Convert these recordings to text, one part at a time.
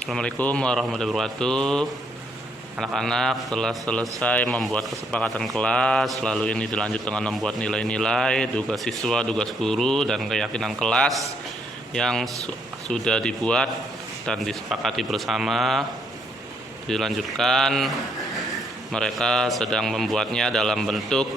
Assalamualaikum warahmatullahi wabarakatuh. Anak-anak telah selesai membuat kesepakatan kelas, lalu ini dilanjut dengan membuat nilai-nilai, tugas siswa, tugas guru, dan keyakinan kelas yang sudah dibuat dan disepakati bersama. Dilanjutkan, mereka sedang membuatnya dalam bentuk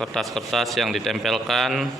kertas-kertas yang ditempelkan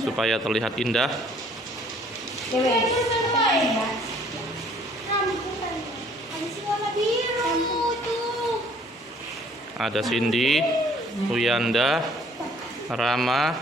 supaya terlihat indah. Ada Cindy, Uyanda, Rama,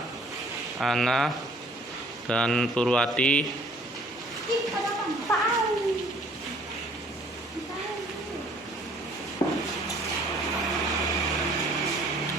Ana, dan Purwati.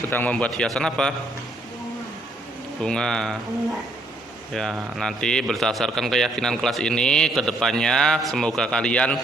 Sedang membuat hiasan apa? Bunga. Ya, nanti berdasarkan keyakinan kelas ini, kedepannya semoga kalian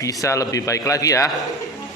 bisa lebih baik lagi ya,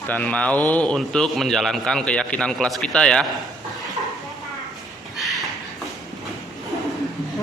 dan mau untuk menjalankan keyakinan kelas kita ya.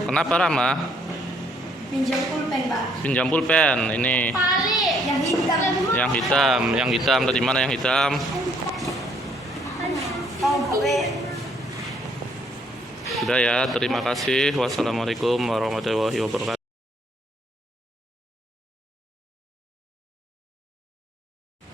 Kenapa Rama? Pinjam pulpen, Pak. Pinjam pulpen ini. Yang hitam. Yang hitam tadi mana yang hitam? Sudah ya, terima kasih. Wassalamualaikum warahmatullahi wabarakatuh.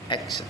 Action.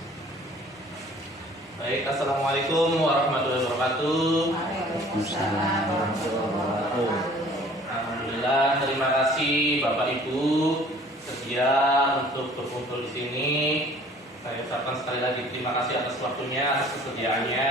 Baik, assalamualaikum warahmatullahi wabarakatuh. Waalaikumsalam warahmatullahi wabarakatuh. Alhamdulillah, terima kasih Bapak Ibu sedia untuk berkumpul di sini. Saya ucapkan sekali lagi terima kasih atas waktunya, atas kesediaannya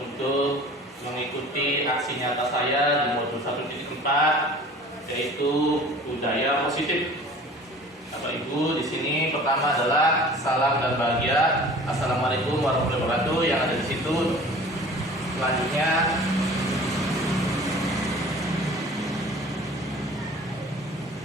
untuk mengikuti aksi nyata saya di modul 1.4, yaitu budaya positif. Bapak Ibu, di sini pertama adalah salam dan bahagia. Assalamualaikum warahmatullahi wabarakatuh yang ada di situ. Selanjutnya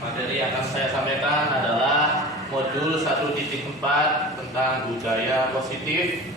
materi yang akan saya sampaikan adalah modul 1.4 tentang budaya positif.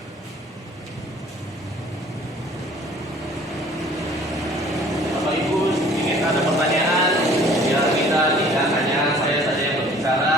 Bapak Ibu, ingin ada pertanyaan biar kita tidak hanya saya saja yang berbicara,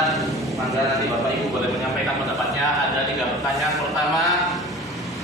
maka nanti Bapak Ibu boleh menyampaikan pendapatnya. Ada 3 pertanyaan. Pertama,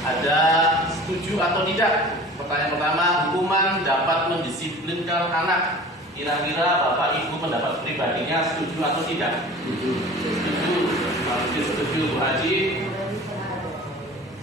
ada setuju atau tidak. Pertanyaan pertama, hukuman dapat mendisiplinkan anak. Kira-kira Bapak Ibu pendapat pribadinya setuju atau tidak? Setuju. Setuju Bu Haji?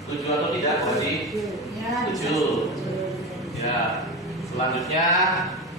Setuju atau tidak Bu Haji? Setuju. Ya. Selanjutnya,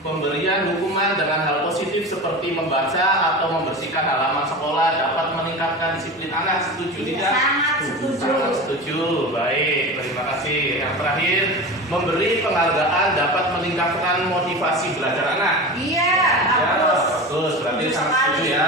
pemberian hukuman dengan hal positif seperti membaca atau membersihkan halaman sekolah dapat meningkatkan disiplin anak. Setuju tidak? Sangat setuju. Sangat setuju. Baik, terima kasih. Yang terakhir, memberi penghargaan dapat meningkatkan motivasi belajar anak. Iya, Ya, bagus. bagus. Berarti Setuju sangat sekali. setuju ya.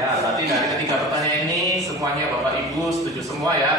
Ya, berarti dari ketiga pertanyaan ini semuanya Bapak Ibu setuju semua ya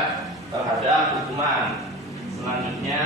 terhadap hukuman. Selanjutnya,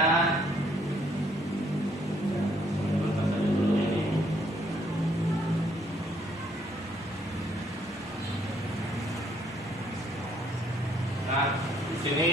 nah, di sini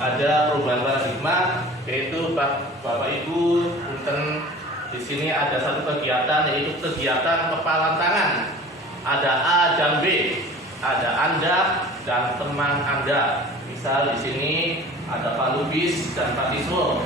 ada perubahan paradigma, yaitu Bapak Ibu punten, di sini ada satu kegiatan, yaitu kegiatan kepalan tangan. Ada A dan B, ada Anda dan teman Anda. Misal di sini ada Pak Lubis dan Pak Tiswo.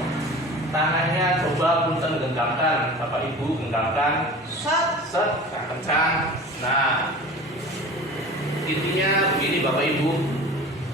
Tangannya coba punten genggamkan, Bapak Ibu genggamkan, set, kencang. Nah, intinya begini Bapak Ibu,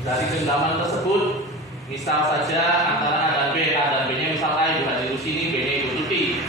dari genggaman tersebut, misal saja antara A dan B, A dan B-nya misal A Ibu Haji Rusini, B-nya Ibu Tuti.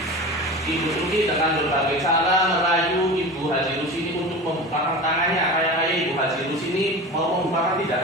Ibu Tuti dengan berbagai cara merayu Ibu Haji Rusini untuk membukakan tangannya. Kayak Ibu Haji Rusini mau membukakan tidak?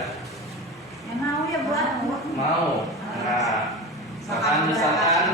Ya, mau ya buat. Mau. Nah, misalkan,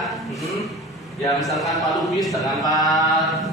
ya misalkan Pak Lubis dengan Pak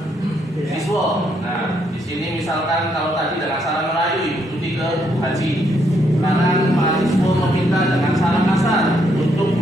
Siswo. Nah, di sini misalkan kalau tadi dengan cara merayu Ibu Tuti ke Bu Haji. Sekarang Pak Siswo meminta dengan cara kasar untuk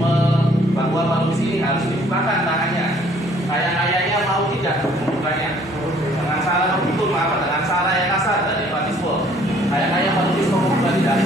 bahwa Pak Lubis ini harus dibukakan tangannya. Kayaknya mau tidak membukanya? Dengan cara begitu, maaf, dengan cara yang kasar dari Pak Siswo. Kayaknya Pak Lubis mau membuka tidak?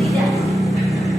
Tidak.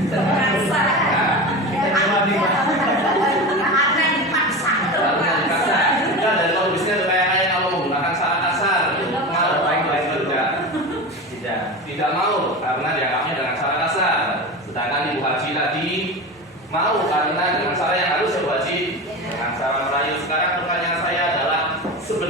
Terpaksa. Nah, kita coba di Karena dipaksa. Enggak, dari Pak Lubisnya kayak kalau menggunakan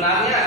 sebenarnya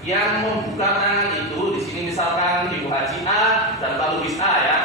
yang membuka tangan itu di sini misalkan Ibu Haji A dan Pak Lubis A ya.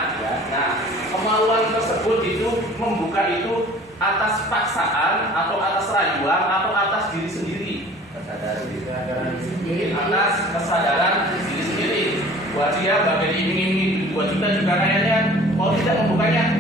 Nah, kemauan tersebut itu membuka itu atas paksaan atau atas rayuan atau atas diri sendiri. Atas kesadaran diri sendiri. Bu Haji ya bagian iming-iming 2 juta juga kayaknya mau tidak membukanya.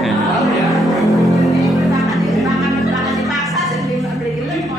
Tahu ya?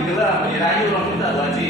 Digelar, dirayu orang kita Bu Haji.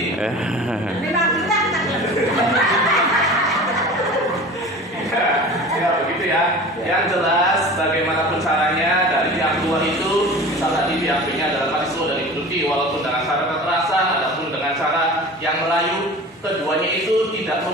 Ya, begitu ya. Yang jelas bagaimanapun caranya dari pihak luar itu, misal tadi pihak B-nya adalah mahasiswa dari Turki, walaupun dengan cara kekerasan ataupun dengan cara yang melayu, keduanya itu tidak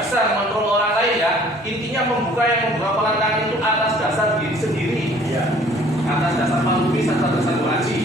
bisa mengontrol orang lain ya. Intinya yang membuka pelantangan itu atas dasar diri sendiri. Atas dasar Pak Lubis, atas dasar Bu Haji.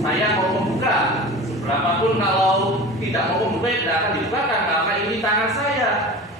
Saya mau membuka, berapapun kalau tidak mau membuka tidak akan dibukakan karena ini tangan saya.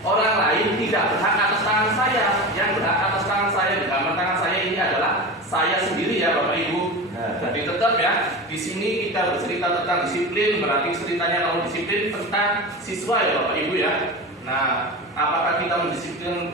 Orang lain tidak berhak atas tangan saya. Yang berhak atas tangan saya di dalam tangan saya ini adalah saya sendiri ya Bapak Ibu. Jadi tetap ya di sini kita bercerita tentang disiplin, berarti ceritanya kalau disiplin tentang siswa ya Bapak Ibu ya. Nah, apakah kita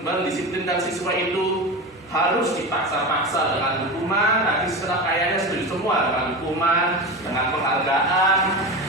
mendisiplinkan siswa itu harus dipaksa-paksa dengan hukuman? Nanti setelah kayaknya setuju semua dengan hukuman, dengan penghargaan,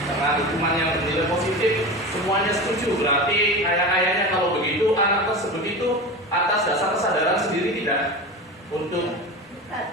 dengan hukuman yang bernilai positif, semuanya setuju. Berarti ayah-ayahnya kalau begitu, anak tersebut itu atas dasar kesadaran sendiri tidak untuk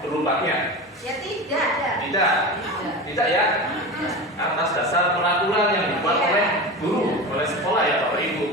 berubahnya. Ya tidak. Tidak ya. Atas dasar peraturan yang dibuat oleh guru, oleh sekolah ya Bapak Ibu.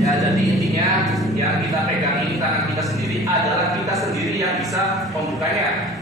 Ya, jadi intinya yang kita pegang ini tangan kita sendiri adalah kita sendiri yang bisa membukanya.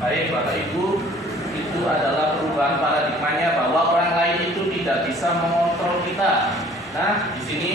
Baik Bapak Ibu, itu adalah perubahan paradigmanya bahwa orang lain itu tidak bisa mengontrol kita. Nah, di sini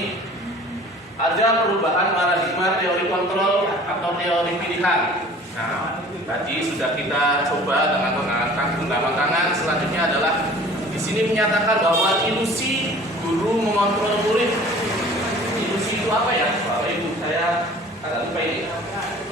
ada perubahan paradigma teori kontrol atau teori pilihan. Nah, tadi sudah kita coba dengan mengangkat genggaman tangan. Selanjutnya adalah di sini menyatakan bahwa ilusi guru mengontrol murid. Ilusi itu apa ya, Bapak Ibu? Saya agak lupa ini.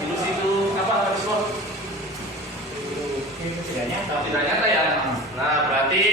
Ilusi itu apa, Pak Siswa? Tidak nyata ya. Nah, berarti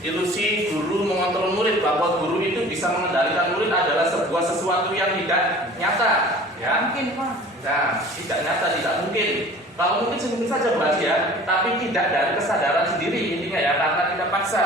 ilusi guru mengontrol murid, bahwa guru itu bisa mengendalikan murid adalah sebuah sesuatu yang tidak nyata, ya. Mungkin Pak. Nah, tidak nyata, tidak mungkin. Kalau mungkin saja berarti ya, tapi tidak dari kesadaran sendiri intinya ya, karena kita paksa.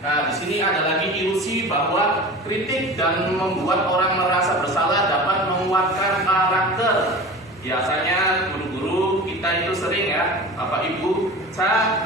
Nah, di sini ada lagi ilusi bahwa kritik dan membuat orang merasa bersalah dapat menguatkan karakter. Biasanya guru-guru kita itu sering ya, Bapak Ibu,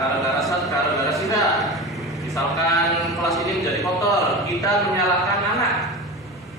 gara-gara sida. Misalkan kelas ini menjadi kotor, kita menyalahkan anak.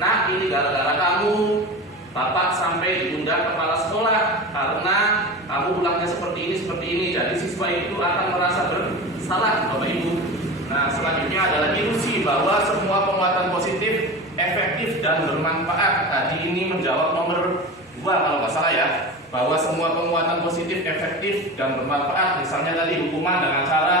Nah, ini gara-gara kamu, Bapak sampai diundang kepala sekolah karena kamu ulangnya seperti ini. Jadi siswa itu akan merasa bersalah, Bapak Ibu. Nah, selanjutnya adalah ilusi bahwa semua penguatan positif, efektif dan bermanfaat. Tadi ini menjawab nomor 2 kalau nggak salah ya, bahwa semua penguatan positif, efektif dan bermanfaat. Misalnya tadi hukuman dengan cara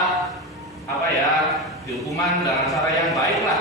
hukuman dengan cara yang baik lah.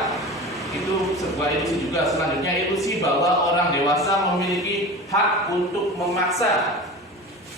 Itu sebuah ilusi juga. Selanjutnya ilusi bahwa orang dewasa memiliki hak untuk memaksa.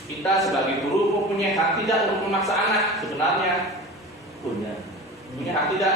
Kita sebagai guru mempunyai hak tidak untuk memaksa anak. Sebenarnya punya hak tidak?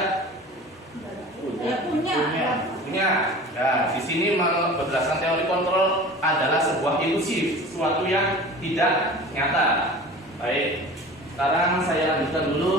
Punya. Nah, di sini berdasarkan teori kontrol adalah sebuah ilusi, sesuatu yang tidak nyata. Baik, sekarang saya lanjutkan dulu.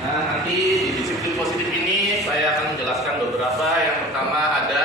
Nah, nanti di disiplin positif ini saya akan menjelaskan beberapa. Yang pertama ada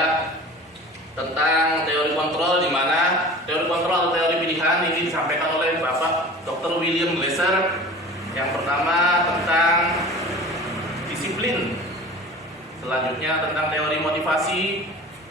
tentang teori kontrol, di mana teori kontrol atau teori pilihan ini disampaikan oleh Bapak Dr. William Glasser. Yang pertama tentang disiplin, selanjutnya tentang teori motivasi,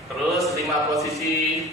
terus 5 posisi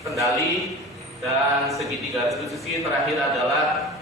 kendali, dan segitiga restitusi. Terakhir adalah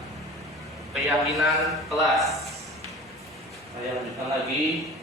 keyakinan kelas. Saya lanjutkan lagi.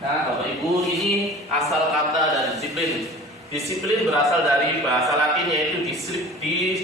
Nah, Bapak Ibu, ini asal kata dari disiplin. Disiplin berasal dari bahasa Latin yaitu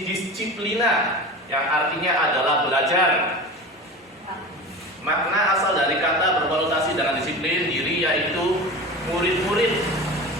disciplina, yang artinya adalah belajar.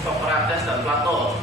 Sokrates dan Plato.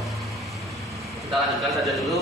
Kita lanjutkan saja dulu.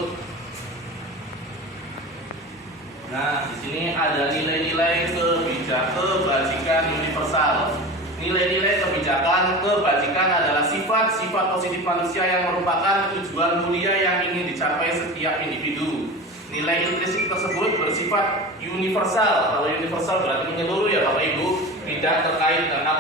Nah, di sini ada nilai-nilai kebajikan universal. Nilai-nilai kebijakan kebajikan adalah sifat-sifat positif manusia yang merupakan tujuan mulia yang ingin dicapai setiap individu. Nilai intrinsik tersebut bersifat universal. Kalau universal berarti menyeluruh ya Bapak Ibu, tidak terkait dengan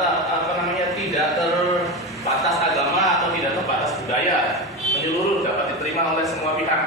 tidak terbatas agama atau tidak terbatas budaya. Menyeluruh, dapat diterima oleh semua pihak.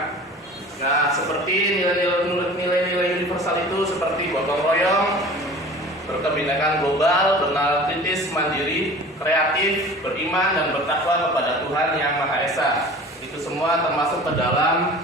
Nah, seperti nilai-nilai universal itu seperti gotong royong, berkebinekaan global, benar kritis, mandiri, kreatif, beriman dan bertakwa kepada Tuhan Yang Maha Esa. Itu semua termasuk ke dalam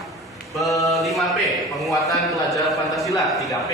5P, penguatan pelajaran Pancasila 3P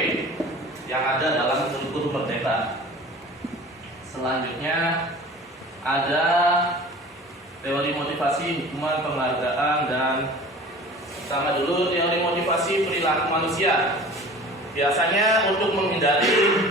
yang ada dalam kurikulum Merdeka. Selanjutnya ada teori motivasi, hukuman, penghargaan, dan sama dulu teori motivasi perilaku manusia. Biasanya untuk menghindari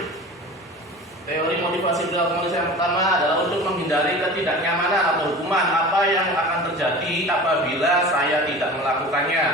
teori motivasi perilaku manusia yang pertama adalah untuk menghindari ketidaknyamanan atau hukuman apa yang akan terjadi apabila saya tidak melakukannya.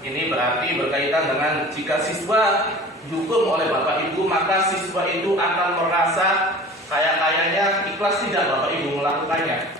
Ini berarti berkaitan dengan jika siswa dihukum oleh Bapak Ibu, maka siswa itu akan merasa kayaknya ikhlas tidak Bapak Ibu melakukannya.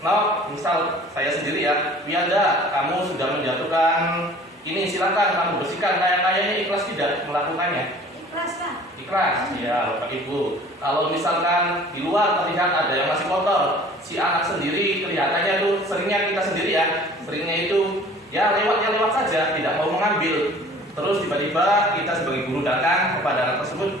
Nah, misal saya sendiri ya, Wianda, kamu sudah menjatuhkan ini, silakan kamu bersihkan, kayaknya ikhlas tidak melakukannya. Ikhlas lah. Ikhlas, ya Bapak Ibu. Kalau misalkan di luar terlihat ada yang masih kotor, si anak sendiri kelihatannya tuh seringnya kita sendiri ya, seringnya itu ya lewat saja, tidak mau mengambil. Terus tiba-tiba kita sebagai guru datang kepada anak tersebut,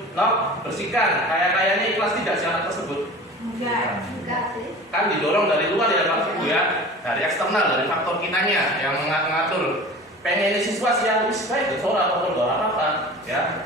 "Nok, bersihkan, kayaknya ikhlas tidak si anak tersebut." Enggak sih. Kan didorong dari luar ya Pak Ibu ya, dari eksternal, dari faktor kitanya yang mengatur. Pengen siswa sih yang lebih baik, betul ataupun apa ya.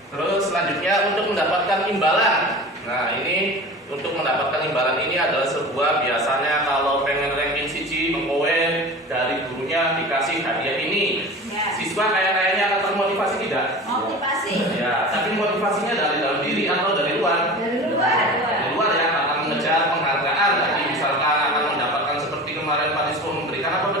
Terus selanjutnya untuk mendapatkan imbalan. Nah, ini untuk mendapatkan imbalan ini adalah sebuah biasanya kalau pengen ranking siji mengkowe dari gurunya dikasih hadiah ini. Ya. Siswa kayaknya akan termotivasi tidak? Motivasi. Ya, tapi motivasinya dari dalam diri atau dari luar? Dari luar. Dari luar ya, akan mengejar penghargaan. Jadi misalkan akan mendapatkan seperti kemarin Pak Disco memberikan apa Pak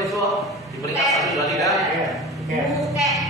Disco? Diberikan 1, 2, 3.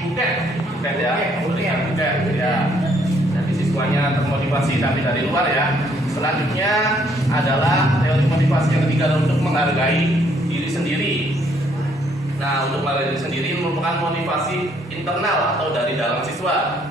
Buket ya, berikan buket ya. Jadi siswanya termotivasi tapi dari luar ya. Selanjutnya adalah teori motivasi yang ketiga untuk menghargai diri sendiri. Nah, untuk menghargai diri sendiri merupakan motivasi internal atau dari dalam siswa.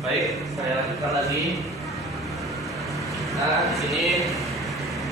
Baik, saya lanjutkan lagi. Nah, di sini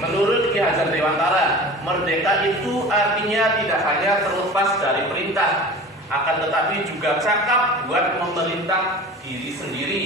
menurut Ki Hajar Dewantara, merdeka itu artinya tidak hanya terlepas dari perintah, akan tetapi juga cakap buat memerintah diri sendiri.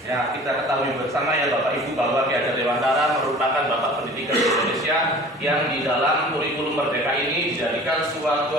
Ya, kita ketahui bersama ya Bapak Ibu bahwa Ki Hajar Dewantara merupakan Bapak Pendidikan di Indonesia yang di dalam kurikulum Merdeka ini dijadikan suatu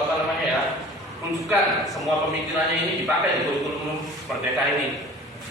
rujukan. Semua pemikirannya ini dipakai di kurikulum Merdeka ini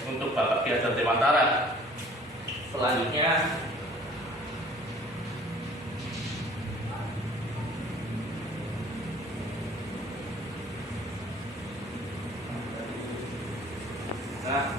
untuk Bapak Ki Hajar Dewantara. Selanjutnya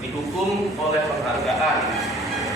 dihukum oleh penghargaan,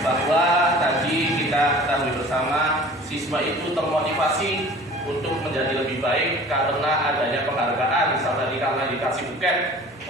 bahwa tadi kita ketahui bersama siswa itu termotivasi untuk menjadi lebih baik karena adanya penghargaan, misalnya karena dikasih buket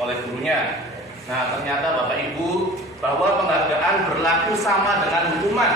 oleh gurunya. Nah, ternyata Bapak Ibu bahwa penghargaan berlaku sama dengan hukuman.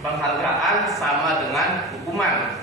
Penghargaan sama dengan hukuman.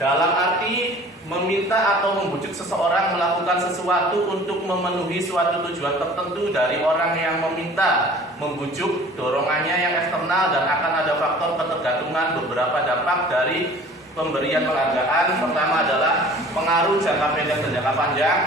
Dalam arti meminta atau membujuk seseorang melakukan sesuatu untuk memenuhi suatu tujuan tertentu dari orang yang meminta, membujuk dorongannya yang eksternal, dan akan ada faktor ketergantungan beberapa dampak dari pemberian penghargaan. Pertama adalah pengaruh jangka pendek dan jangka panjang,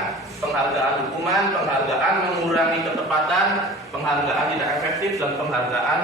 penghargaan hukuman, penghargaan mengurangi ketepatan, penghargaan tidak efektif, dan penghargaan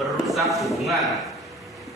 merusak hubungan.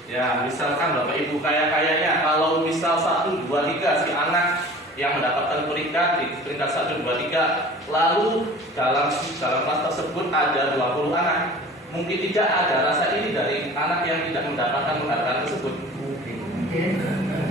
Ya, misalkan Bapak Ibu kayaknya kalau misal 1, 2, 3 si anak yang mendapatkan peringkat di peringkat 1, 2, 3, lalu dalam kelas tersebut ada 20 anak, mungkin tidak ada rasa ini dari anak yang tidak mendapatkan penghargaan tersebut.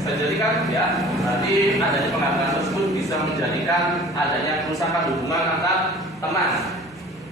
Bisa jadi kan ya, nanti adanya penghargaan tersebut bisa menjadikan adanya kerusakan hubungan antar teman.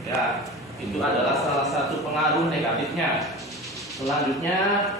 Ya, itu adalah salah satu pengaruh negatifnya. Selanjutnya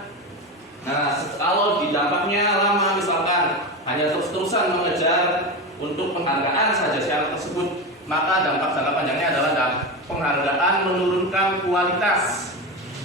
Nah, kalau di dampaknya lama, misalkan hanya terus-terusan mengejar untuk penghargaan saja syarat tersebut, maka dampak jangka panjangnya adalah penghargaan menurunkan kualitas.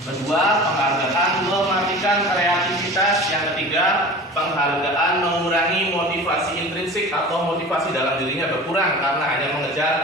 Kedua, penghargaan mematikan kreativitas. Yang ketiga, penghargaan mengurangi motivasi intrinsik atau motivasi dalam dirinya berkurang karena hanya mengejar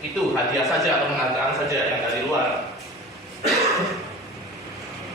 itu hadiah saja atau penghargaan saja yang dari luar.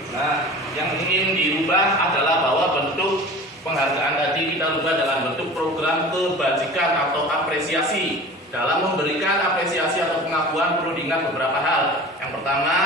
Nah, yang ingin dirubah adalah bahwa bentuk penghargaan tadi kita rubah dalam bentuk program kebajikan atau apresiasi. Dalam memberikan apresiasi atau pengakuan perlu diingat beberapa hal. Yang pertama,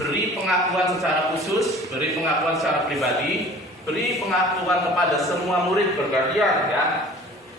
beri pengakuan secara khusus, beri pengakuan secara pribadi, beri pengakuan kepada semua murid bergantian ya.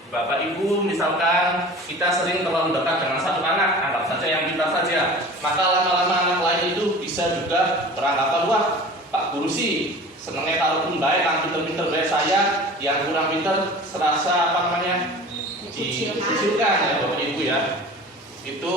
Bapak Ibu misalkan kita sering terlalu dekat dengan satu anak, anggap saja yang pintar saja, maka lama-lama anak lain itu bisa juga beranggapan, wah Pak Guru sih senangnya kalau pun baik, yang pintar-pintar baik, saya yang kurang pintar serasa apa namanya dikucilkan ya Bapak Ibu ya. Itu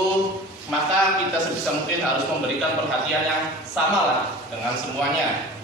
maka kita sebisa mungkin harus memberikan perhatian yang sama lah dengan semuanya.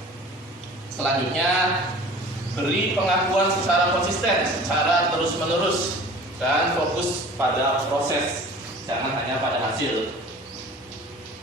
Selanjutnya, beri pengakuan secara konsisten, secara terus-menerus dan fokus pada proses, jangan hanya pada hasil.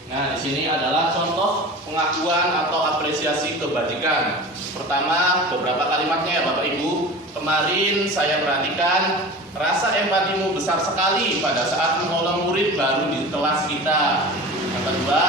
Nah, di sini adalah contoh pengakuan atau apresiasi kebajikan. Pertama, beberapa kalimatnya ya Bapak Ibu. Kemarin saya perhatikan rasa empatimu besar sekali pada saat menolong murid baru di kelas kita. Yang kedua,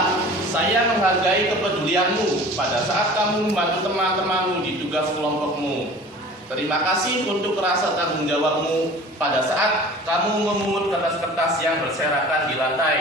saya menghargai kepedulianmu pada saat kamu membantu teman-temanmu di tugas kelompokmu. Terima kasih untuk rasa tanggung jawabmu pada saat kamu memungut kertas-kertas yang berserakan di lantai.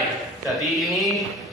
Jadi ini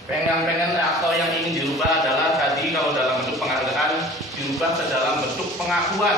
pengen atau yang ingin dirubah adalah tadi kalau dalam bentuk penghargaan dirubah ke dalam bentuk pengakuan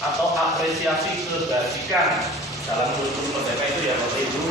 atau apresiasi kebajikan dalam kurikulum merdeka itu ya Bapak Ibu.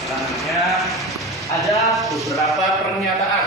Selanjutnya ada beberapa pernyataan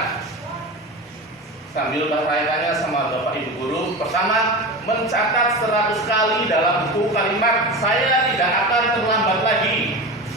sambil berkaitannya sama Bapak Ibu guru. Pertama, mencatat 100 kali dalam buku kalimat saya tidak akan terlambat lagi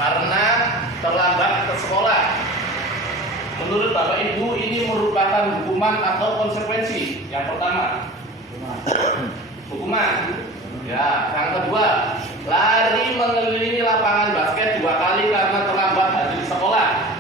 karena terlambat ke sekolah. Menurut Bapak Ibu ini merupakan hukuman atau konsekuensi? Yang pertama, hukuman. Ya, yang kedua, lari mengelilingi lapangan basket 2 kali karena terlambat hadir di sekolah.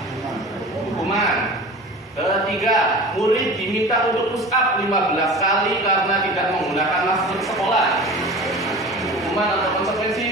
Hukuman. Ketiga, murid diminta untuk push up 15 kali karena tidak menggunakan masker di sekolah. Hukuman atau konsekuensi?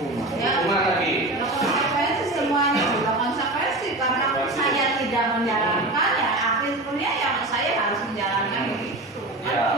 Hukuman lagi. Konsekuensi semuanya juga konsekuensi karena saya tidak menjalankan ya akhirnya yang saya harus menjalankan begitu. Ya.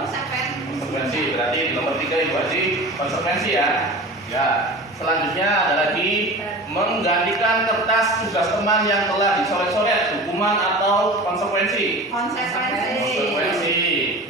Konsekuensi berarti di nomor 3 Ibu Haji konsekuensi ya. Ya. Selanjutnya ada lagi menggantikan kertas tugas teman yang telah dicoret-coret, hukuman atau konsekuensi? Konsekuensi.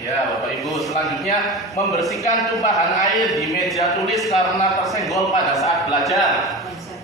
Ya Bapak Ibu. Selanjutnya membersihkan tumpahan air di meja tulis karena tersenggol pada saat belajar.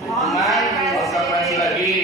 Hukuman, konsekuensi lagi.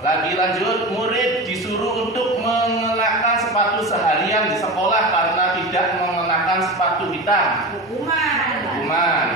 Lagi lanjut, murid disuruh untuk mengenakan sepatu seharian di sekolah karena tidak mengenakan sepatu hitam. Hukuman.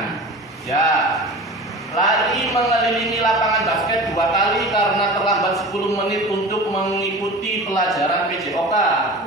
Ya. Lari mengelilingi lapangan basket 2 kali karena terlambat 10 menit untuk mengikuti pelajaran PJOK.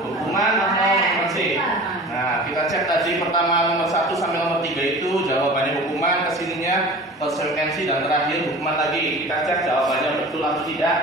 Hukuman atau konsekuensi? Nah, kita cek tadi pertama nomor 1 sampai nomor 3 itu jawabannya hukuman, kesininya konsekuensi, dan terakhir hukuman lagi. Kita cek jawabannya betul atau tidak.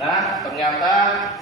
Nah, ternyata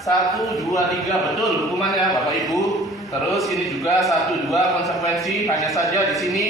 1, 2, 3 betul hukumannya Bapak Ibu. Terus ini juga 1, 2 konsekuensi. Hanya saja di sini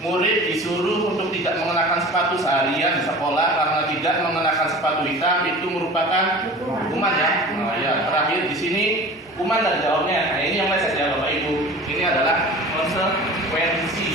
murid disuruh untuk tidak mengenakan sepatu seharian di sekolah karena tidak mengenakan sepatu hitam, itu merupakan hukuman ya. Nah, ya terakhir di sini hukuman dan jawabnya. Nah, ini yang meleset ya Bapak Ibu. Ini adalah konsekuensi.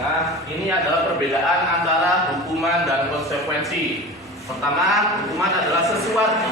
Nah, ini adalah perbedaan antara hukuman dan konsekuensi. Pertama, hukuman adalah sesuatu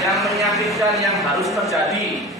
yang menyakitkan yang harus terjadi.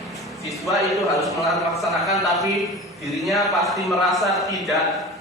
Siswa itu harus melaksanakan tapi dirinya pasti merasa tidak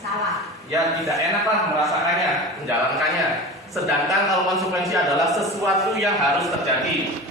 Salah. ya tidak enak lah merasakannya, menjalankannya. Sedangkan kalau konsekuensi adalah sesuatu yang harus terjadi.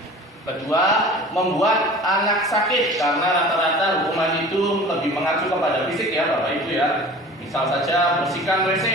Kedua, membuat anak sakit karena rata-rata hukuman itu lebih mengacu kepada fisik ya Bapak Ibu ya. Misal saja bersihkan WC.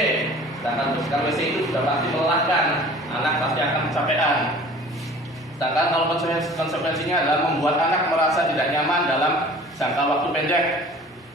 Sedangkan bersihkan WC itu sudah pasti melelahkan, anak pasti akan kecapean. Sedangkan kalau konsekuensinya adalah membuat anak merasa tidak nyaman dalam jangka waktu pendek.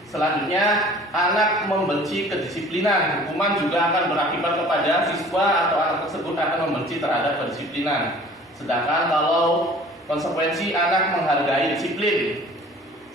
Selanjutnya, anak membenci kedisiplinan. Hukuman juga akan berakibat kepada siswa atau anak tersebut akan membenci terhadap kedisiplinan. Sedangkan kalau konsekuensi anak menghargai disiplin.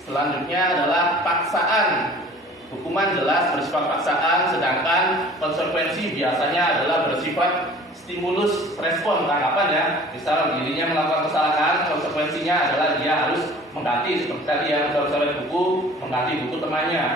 Selanjutnya adalah paksaan. Hukuman jelas bersifat paksaan, sedangkan konsekuensi biasanya adalah bersifat stimulus respon tanggapan ya. Misal dirinya melakukan kesalahan, konsekuensinya adalah dia harus mengganti seperti tadi yang coret buku, mengganti buku temannya.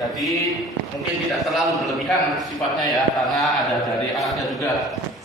Jadi mungkin tidak terlalu berlebihan sifatnya ya, karena ada dari anaknya juga.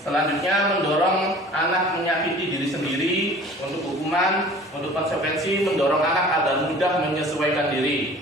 Selanjutnya mendorong anak menyakiti diri sendiri. Untuk hukuman, untuk konsekuensi mendorong anak agar mudah menyesuaikan diri.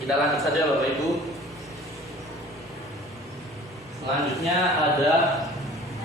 Kita lanjut saja Bapak Ibu. Selanjutnya ada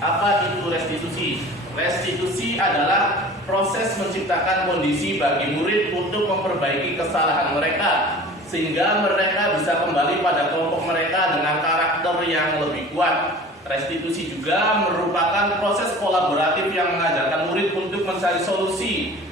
apa itu restitusi? Restitusi adalah proses menciptakan kondisi bagi murid untuk memperbaiki kesalahan mereka sehingga mereka bisa kembali pada kelompok mereka dengan karakter yang lebih kuat. Restitusi juga merupakan proses kolaboratif yang mengajarkan murid untuk mencari solusi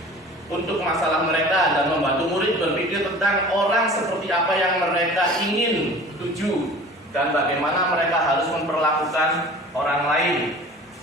untuk masalah mereka dan membantu murid berpikir tentang orang seperti apa yang mereka ingin tuju dan bagaimana mereka harus memperlakukan orang lain.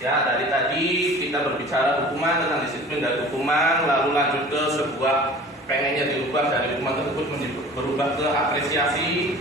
Ya, dari tadi kita berbicara hukuman tentang disiplin dan hukuman, lalu lanjut ke sebuah pengennya dirubah dari hukuman tersebut berubah ke apresiasi,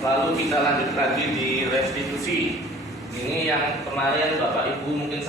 lalu kita lanjut lagi di restitusi. Ini yang kemarin Bapak Ibu mungkin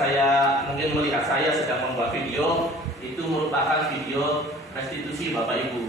melihat saya sedang membuat video, itu merupakan video restitusi Bapak Ibu.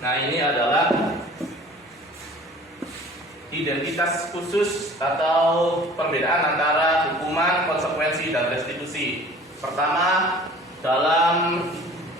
Nah, ini adalah identitas khusus atau perbedaan antara hukuman, konsekuensi, dan restitusi. Pertama, dalam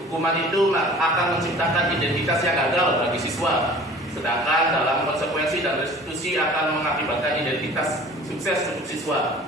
hukuman itu akan menciptakan identitas yang gagal bagi siswa. Sedangkan dalam konsekuensi dan restitusi akan mengakibatkan identitas sukses untuk siswa.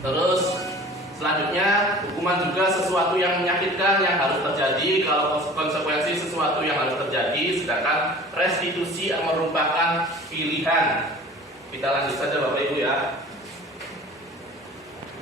Terus selanjutnya, hukuman juga sesuatu yang menyakitkan yang harus terjadi. Kalau konsekuensi sesuatu yang harus terjadi, sedangkan restitusi merupakan pilihan. Kita lanjut saja Bapak Ibu ya.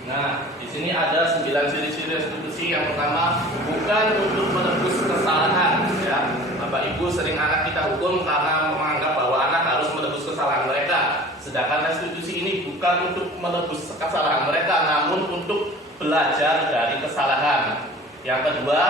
Nah, di sini ada 9 ciri-ciri restitusi. Yang pertama, bukan untuk menebus kesalahan ya. Bapak Ibu sering anak kita hukum karena menganggap bahwa anak harus menebus kesalahan mereka. Sedangkan restitusi ini bukan untuk menebus kesalahan mereka, namun untuk belajar dari kesalahan. Yang kedua,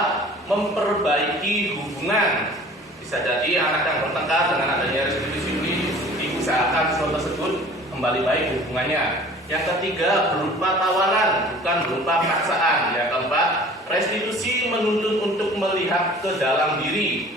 memperbaiki hubungan. Bisa jadi anak yang bertengkar dengan adanya restitusi ini diusahakan hal tersebut kembali baik hubungannya. Yang ketiga, berupa tawaran, bukan berupa paksaan. Yang keempat, restitusi menuntut untuk melihat ke dalam diri.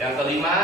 Yang kelima,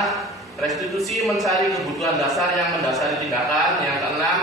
restitusi mencari kebutuhan dasar yang mendasari tindakan. Yang keenam,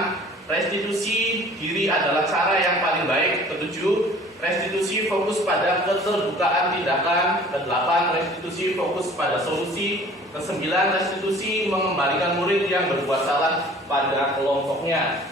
restitusi diri adalah cara yang paling baik. Ketujuh, restitusi fokus pada keterbukaan tindakan. Kedelapan, restitusi fokus pada solusi. Kesembilan, restitusi mengembalikan murid yang berbuat salah pada kelompoknya.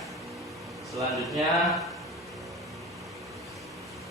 Selanjutnya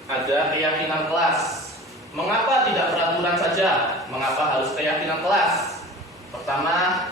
ada keyakinan kelas. Mengapa tidak peraturan saja? Mengapa harus keyakinan kelas? Pertama,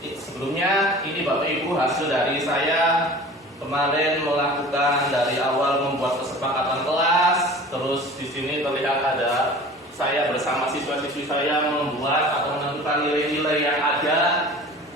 sebelumnya ini Bapak Ibu hasil dari saya kemarin melakukan dari awal membuat kesepakatan kelas. Terus di sini terlihat ada saya bersama siswa-siswi saya membuat atau menentukan nilai-nilai yang ada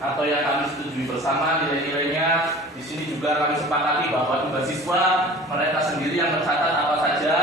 atau yang kami setujui bersama nilai-nilainya. Di sini juga kami sepakati bahwa tugas siswa mereka sendiri yang mencatat apa saja.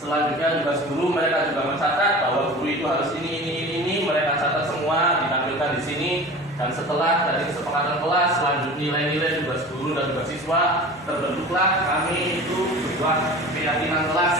Selanjutnya tugas guru mereka juga mencatat bahwa guru itu harus ini mereka catat semua ditampilkan di sini. Dan setelah dari kesepakatan kelas, selanjutnya nilai-nilai tugas guru dan tugas siswa terbentuklah kami itu sebuah keyakinan kelas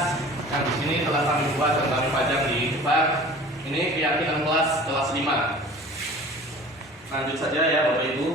yang di sini telah kami buat dan kami pajang di depan. Ini keyakinan kelas 5. Lanjut saja ya Bapak Ibu.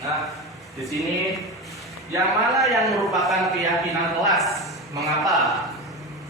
Nah, di sini yang mana yang merupakan keyakinan kelas? Mengapa?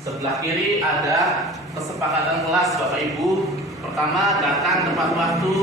Sebelah kiri ada kesepakatan kelas Bapak Ibu. Pertama, datang tepat waktu,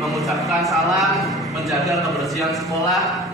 mengucapkan salam, menjaga kebersihan sekolah,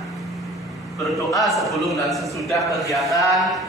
berdoa sebelum dan sesudah kegiatan,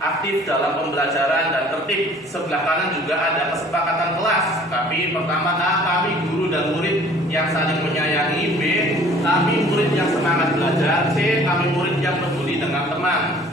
aktif dalam pembelajaran dan tertib. Sebelah kanan juga ada kesepakatan kelas. Tapi pertama A, kami guru dan murid yang saling menyayangi. B, kami murid yang semangat belajar. C, kami murid yang peduli dengan teman.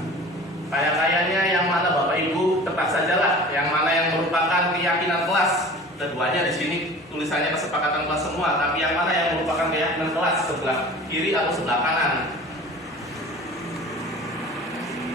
Kayaknya yang mana Bapak Ibu tebak sajalah, yang mana yang merupakan keyakinan kelas. Keduanya di sini tulisannya kesepakatan kelas semua, tapi yang mana yang merupakan keyakinan kelas, sebelah kiri atau sebelah kanan?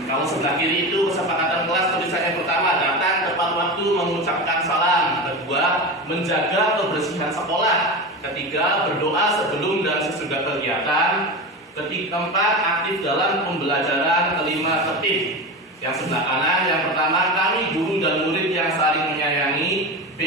Kalau sebelah kiri itu kesepakatan kelas, tulisannya pertama datang tepat waktu mengucapkan salam, kedua menjaga kebersihan sekolah, ketiga berdoa sebelum dan sesudah kegiatan, keempat aktif dalam pembelajaran, kelima tertib. Yang sebelah kanan, yang pertama kami guru dan murid yang saling menyayangi, B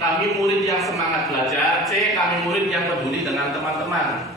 kami murid yang semangat belajar, C kami murid yang peduli dengan teman-teman.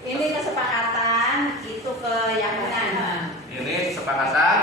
Ini kesepakatan, itu keyakinan. Ini kesepakatan,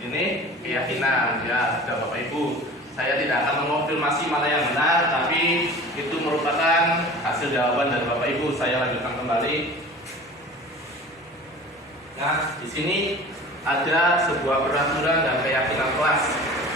ini keyakinan. Ya, sudah Bapak Ibu. Saya tidak akan mengonfirmasi mana yang benar, tapi itu merupakan hasil jawaban dari Bapak Ibu. Saya lanjutkan kembali. Nah, di sini ada sebuah peraturan dan keyakinan kelas.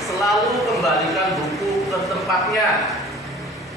Selalu kembalikan buku ke tempatnya.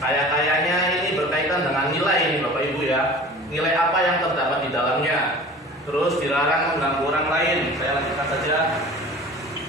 Kayaknya ini berkaitan dengan nilai ini Bapak Ibu ya. Nilai apa yang terdapat di dalamnya. Terus dilarang mengganggu orang lain. Saya lanjutkan saja.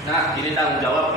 Nah, ini tanggung jawab.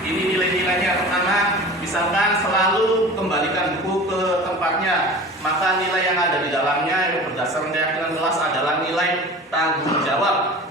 Ini nilai-nilainya. Pertama, misalkan selalu kembalikan buku ke tempatnya. Maka nilai yang ada di dalamnya yang berdasarkan keyakinan kelas adalah nilai tanggung jawab.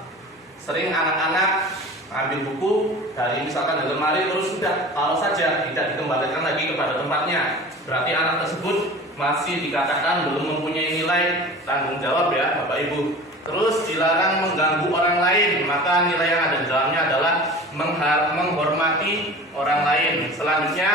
Sering anak-anak ambil buku dari misalkan dari lemari terus sudah, kalau saja tidak dikembalikan lagi kepada tempatnya, berarti anak tersebut masih dikatakan belum mempunyai nilai tanggung jawab ya Bapak Ibu. Terus dilarang mengganggu orang lain, maka nilai yang ada di dalamnya adalah menghormati orang lain. Selanjutnya,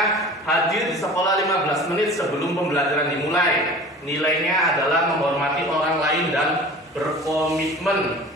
hadir di sekolah 15 menit sebelum pembelajaran dimulai. Nilainya adalah menghormati orang lain dan berkomitmen.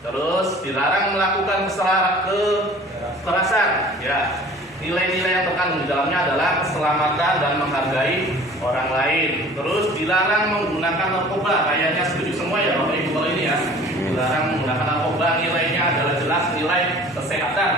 Terus dilarang melakukan kekerasan. Ya, nilai-nilai yang terkandung di dalamnya adalah keselamatan dan menghargai orang lain. Terus dilarang menggunakan narkoba. Kayaknya setuju semua ya Bapak Ibu kalau ini ya. Dilarang menggunakan narkoba, nilainya adalah jelas nilai kesehatan.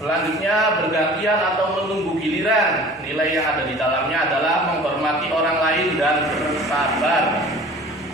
Selanjutnya bergantian atau menunggu giliran. Nilai yang ada di dalamnya adalah menghormati orang lain dan bersabar.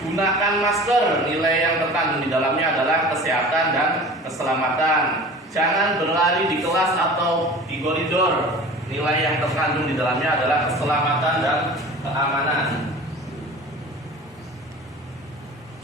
Gunakan masker, nilai yang terkandung di dalamnya adalah kesehatan dan keselamatan. Jangan berlari di kelas atau di koridor. Nilai yang terkandung di dalamnya adalah keselamatan dan keamanan.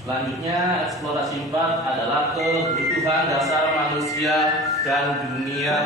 Selanjutnya, eksplorasi 4 adalah kebutuhan dasar manusia dan dunia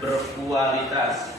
berkualitas.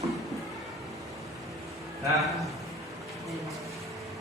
Nah,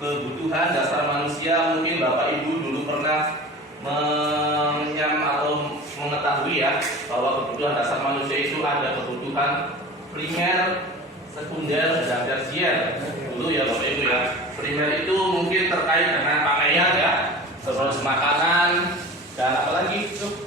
kebutuhan dasar manusia mungkin Bapak Ibu dulu pernah mengetahui ya bahwa kebutuhan dasar manusia itu ada kebutuhan primer, sekunder, dan tersier. Dulu ya Bapak Ibu ya. Primer itu mungkin terkait dengan pakaian ya, terus makanan dan apalagi itu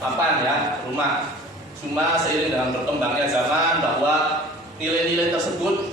papan ya, rumah. Cuma seiring dengan berkembangnya zaman bahwa nilai-nilai tersebut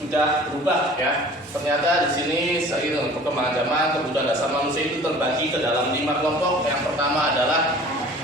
sudah berubah ya. Ternyata di sini seiring perkembangan zaman kebutuhan dasar manusia itu terbagi ke dalam 5 kelompok. Yang pertama adalah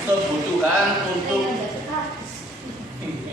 kebutuhan untuk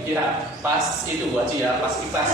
ya pas itu Bu Haji ya, pas kipas.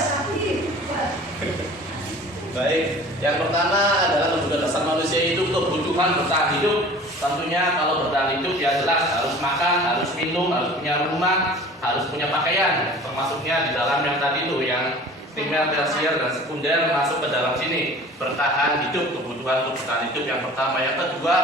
Baik, yang pertama adalah kebutuhan dasar manusia itu kebutuhan bertahan hidup. Tentunya kalau bertahan hidup ya jelas harus makan, harus minum, harus punya rumah, harus punya pakaian. Termasuknya di dalam yang tadi itu yang primer, tersier, dan sekunder masuk ke dalam sini. Bertahan hidup, kebutuhan untuk bertahan hidup yang pertama. Yang kedua,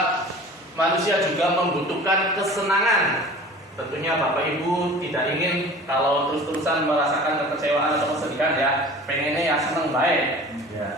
manusia juga membutuhkan kesenangan. Tentunya Bapak Ibu tidak ingin kalau terus-terusan merasakan kekecewaan atau kesedihan ya. Pengennya ya senang baik.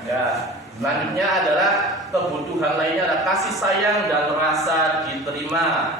Ya. Selanjutnya adalah kebutuhan lainnya adalah kasih sayang dan rasa diterima.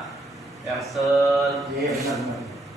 Yang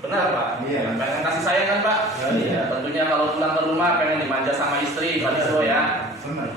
benar Pak? Iya. Pengen kasih sayang kan Pak? Iya. Tentunya kalau pulang ke rumah pengen dimanja sama istri, Pak Isro ya. Benar.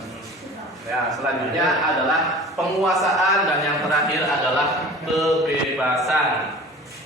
Ya, selanjutnya adalah penguasaan dan yang terakhir adalah kebebasan.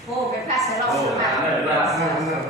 Oh, bebas ya, bebas.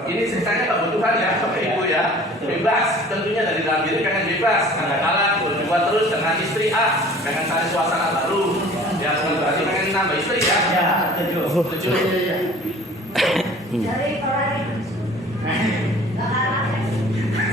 Ini ceritanya kebutuhan ya, Bapak Ibu ya. Bebas, tentunya dari dalam diri pengen bebas. Kadang-kadang berdua terus dengan istri pengen cari suasana baru. Ya, bukan berarti pengen nambah istri ya. Ya, setuju.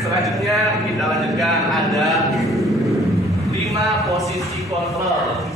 Selanjutnya kita lanjutkan ada 5 posisi kontrol.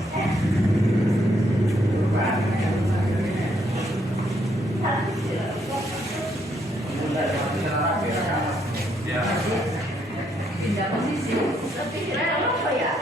Istilahnya apa ya?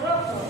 Merokok.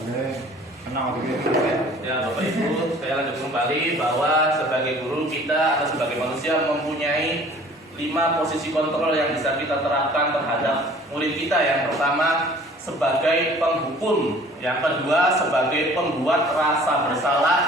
Ya Bapak Ibu, saya lanjut kembali bahwa sebagai guru kita atau sebagai manusia mempunyai 5 posisi kontrol yang bisa kita terapkan terhadap murid kita. Yang pertama sebagai penghukum, yang kedua sebagai pembuat rasa bersalah,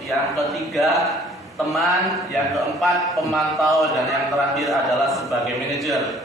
yang ketiga teman, yang keempat pemantau, dan yang terakhir adalah sebagai manajer.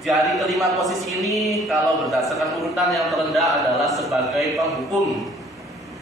Dari kelima posisi ini, kalau berdasarkan urutan, yang terendah adalah sebagai penghukum,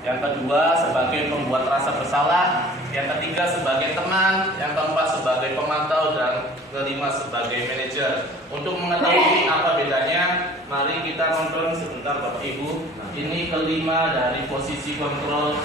yang kedua sebagai pembuat rasa bersalah, yang ketiga sebagai teman, yang keempat sebagai pemantau, dan kelima sebagai manajer. Untuk mengetahui apa bedanya, mari kita nonton sebentar Bapak Ibu. Ini kelima dari posisi kontrol.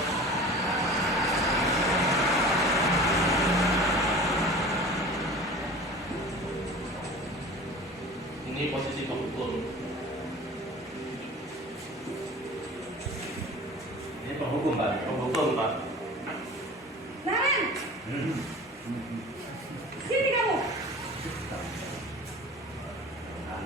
Ini posisi penghukum. Ini penghukum Pak. Penghukum Pak. Naren, sini kamu.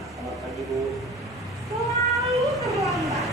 Selamat pagi Bu. Selalu terlambat.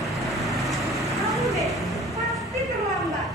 Kamu deh, pasti terlambat.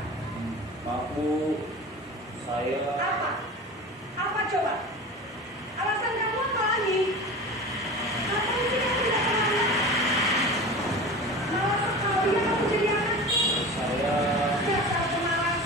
Maaf Bu, saya Apa? Apa coba? Alasan kamu apa lagi? Ngapain sih kamu tidak terlambat? Malas sekali ya kamu jadi anak. Dasar pemalas.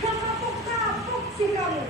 Gak kapok-kapok sih kamu.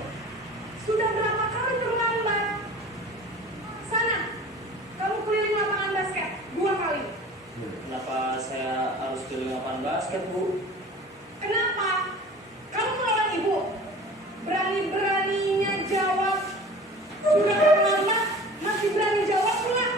Sudah berapa kali terlambat? Sana, kamu keliling lapangan basket 2 kali. Kenapa saya harus keliling lapangan basket, Bu? Kenapa? Kamu melawan ibu. Berani-beraninya jawab. Sudah terlambat, masih berani jawab pula.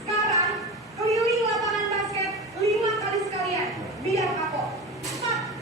Sekarang, keliling lapangan basket 5 kali sekalian. Biar kapok. Cepat.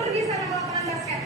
Pergi sana ke lapangan basket.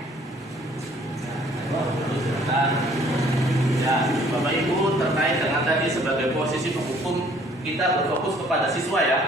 Ya, Bapak Ibu, terkait dengan tadi sebagai posisi penghukum, kita berfokus kepada siswa ya.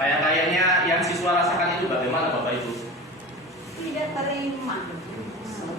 Kayaknya yang siswa rasakan itu bagaimana Bapak Ibu? Tidak terima.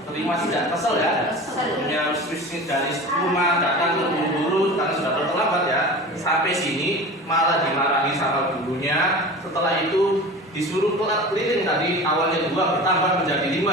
Terima tidak kesel ya? Punya harus dari rumah datang ke guru karena sudah terlambat ya. Sampai sini malah dimarahi sama gurunya. Setelah itu disuruh keliling tadi, awalnya 2 bertambah menjadi 5.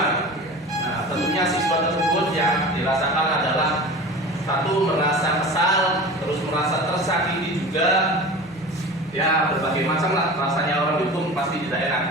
Nah, tentunya siswa tersebut yang dirasakan adalah satu, merasa kesal, terus merasa tersakiti juga. Ya, berbagai macam lah rasanya orang dihukum pasti tidak enak.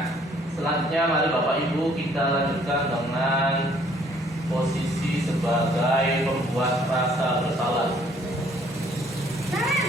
Selanjutnya mari Bapak Ibu kita lanjutkan dengan posisi sebagai pembuat rasa bersalah. Naren!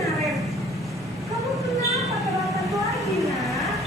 Naren. Kamu kenapa terlambat lagi, nak?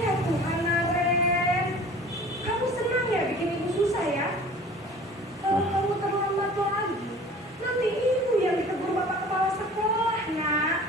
Ya Tuhan, Naren. Kamu senang ya bikin ibu susah ya? Kalau kamu terlambat lagi, nanti ibu yang ditegur bapak kepala sekolah, nak.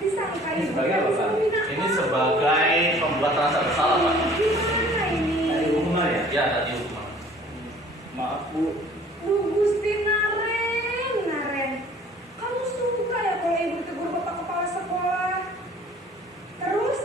Disangka Ini ibu sebagai yang apa, bisa Pak? membina Ini kamu. sebagai pembuat rasa bersalah, Pak. Gimana ini? Dari hukuman ya? Ya, tadi hukuman. Maaf, Bu. Duh, Gusti Naren. Kamu suka ya kalau ibu tegur bapak kepala sekolah? Terus,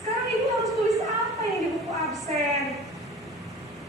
sekarang ibu harus tulis apa yang di buku absen?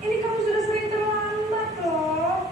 Ini kamu sudah sering terlambat loh.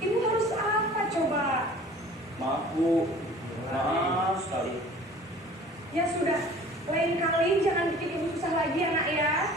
Ibu harus apa coba? Maaf, Bu. Maaf sekali. Ya sudah, lain kali jangan bikin ibu susah lagi ya nak ya.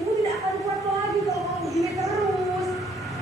Ibu tidak akan kuat lagi kalau kamu begini terus.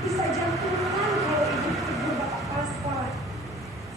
Bisa jantungan kalau ibu tegur bapak kepala sekolah.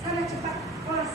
Sana cepat kelas.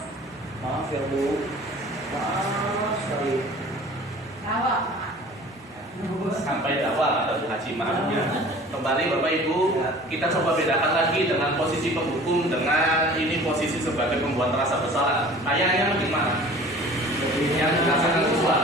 Maaf ya, Bu. Maaf sekali. Jawab. Sampai dakwah atau haji maafnya. Kembali Bapak Ibu, kita coba bedakan lagi dengan posisi penghukum dengan ini posisi sebagai pembuat rasa bersalah. Kayaknya bagaimana? Yang dirasakan siswa.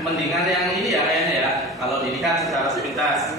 Mendingan yang ini ya kayaknya ya. Kalau ini kan secara sepintas.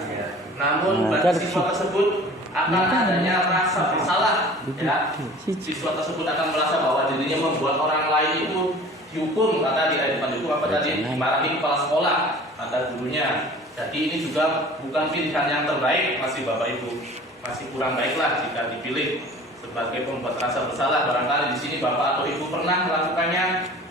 Namun bagi siswa tersebut akan adanya rasa bersalah ya. Siswa tersebut akan merasa bahwa dirinya membuat orang lain itu dihukum, kata bukan dihukum apa tadi, dimarahi kepala sekolah, kata gurunya. Jadi ini juga bukan pilihan yang terbaik, masih Bapak Ibu, masih kurang baiklah jika dipilih sebagai pembuat rasa bersalah. Barangkali di sini Bapak atau Ibu pernah melakukannya.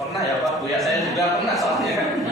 Pernah ya Pak Bu ya, saya juga pernah soalnya.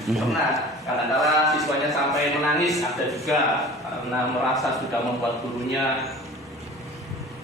Pernah, kadang-kadang siswanya sampai menangis, ada juga karena merasa sudah membuat gurunya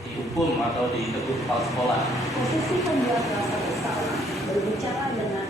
dihukum atau ditegur kepala sekolah. Posisi pembuat rasa bersalah berbicara dengan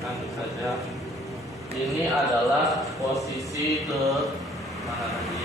Lanjut saja. Ini adalah posisi ke mana tadi?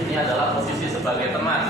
Ini adalah posisi sebagai teman.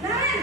Naren,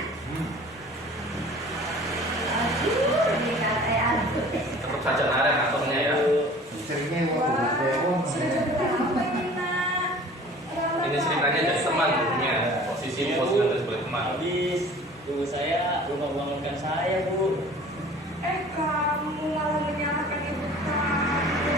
Tetap saja Naren aturnya ya. wah, sudah jadi apa ini nak? Ini ceritanya dari teman gurunya. Posisi sebagai teman. Habis ibu saya lupa bangunkan saya, Bu. Kamu malah menyalahkan ibu kamu.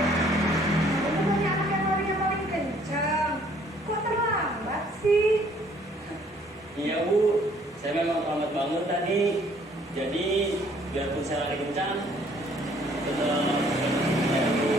Kamu punya anak yang larinya paling kencang. Kok terlambat sih? Iya, Bu. Saya memang terlambat bangun tadi. Jadi biarpun saya lari kencang, tetap Bu.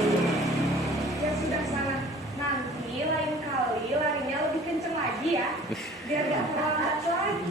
Ya sudah sana. Nanti lain kali larinya lebih kenceng lagi ya. Biar gak terlambat lagi.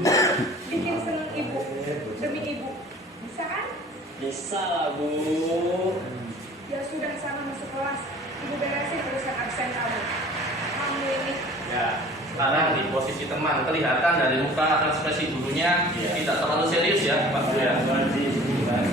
Bikin seneng ibu. Demi ibu. Bisa kan? Bisa lah, Bu. Ya sudah sana masuk kelas. Ibu beresin urusan absen kamu. Kamu ini. Ya, sekarang di posisi teman kelihatan dari muka ekspresi gurunya tidak terlalu serius ya Pak Guru ya.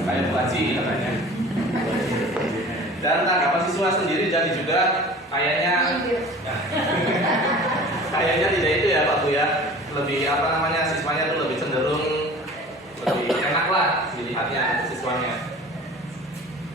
Kayak baji katanya. Dan tanggapan siswa sendiri jadi juga kayaknya kayaknya tidak itu ya Pak Bu ya. Lebih apa namanya siswanya itu lebih cenderung lebih enak lah dilihatnya siswanya.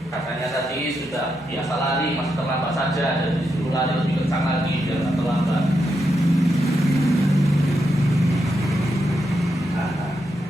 Katanya tadi sudah biasa lari masih terlambat saja dan disuruh lari lebih kencang lagi biar tak terlambat.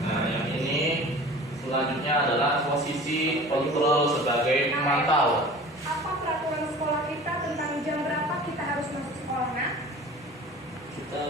Nah yang ini selanjutnya adalah posisi kontrol sebagai pemantau. Apa peraturan sekolah kita tentang jam berapa kita harus masuk sekolah, nak? Kita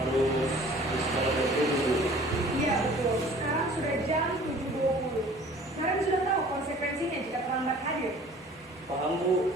harus di sekolah dulu. Iya betul. Sekarang sudah jam 7.20. Kalian sudah tahu konsekuensinya jika terlambat hadir. Paham, Bu.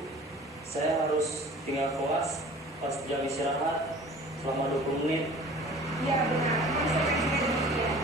Saya harus tinggal kelas pas jam istirahat selama 20 menit. Iya benar. Konsekuensinya demikian.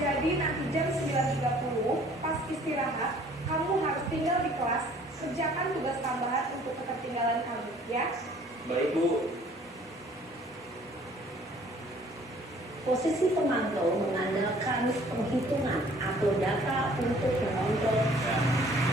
Jadi nanti jam 9.30 pas istirahat, kamu harus tinggal di kelas, kerjakan tugas tambahan untuk ketertinggalan kamu, ya? Baik, Bu. posisi pemantau mengandalkan penghitungan atau data untuk mengontrol.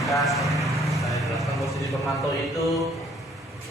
Ya, saya jelaskan posisi pemantau itu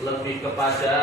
lebih kepada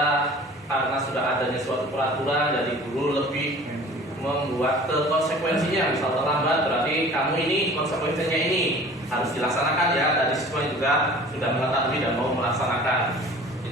karena sudah adanya suatu peraturan dari guru lebih membuat konsekuensinya. Misal terlambat berarti kamu ini konsekuensinya ini harus dilaksanakan ya. Tadi siswa juga sudah mengetahui dan mau melaksanakan.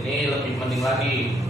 Ini lebih penting lagi.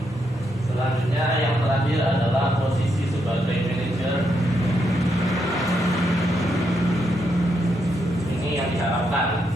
Selanjutnya yang terakhir adalah posisi sebagai manajer. Ini yang diharapkan.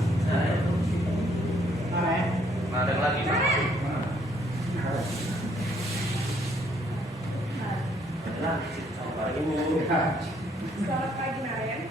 Ada lagi. Selamat pagi, Bu. Selamat pagi, Naren.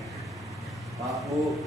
Maaf, Bu.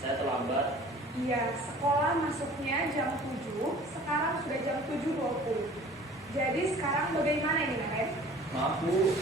Saya terlambat. Iya, sekolah masuknya jam 7, sekarang sudah jam 7.20. Jadi sekarang bagaimana ini, Naren? Maaf, Bu.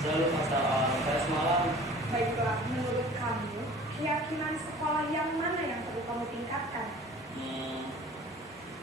Saya lupa setel alarm saya semalam. Baiklah, menurut kamu, keyakinan sekolah yang mana yang perlu kamu tingkatkan?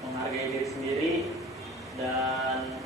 Menghargai diri sendiri dan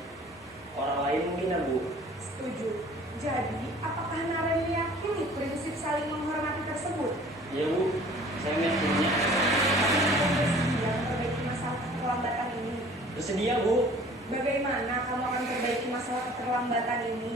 orang lain mungkin ya, Bu. Setuju. Jadi, apakah Naren meyakini prinsip saling menghormati tersebut? Iya, Bu. Saya meyakinnya. Kamu bersedia memperbaiki masalah keterlambatan ini? Bersedia, Bu. Bagaimana kamu akan perbaiki masalah keterlambatan ini?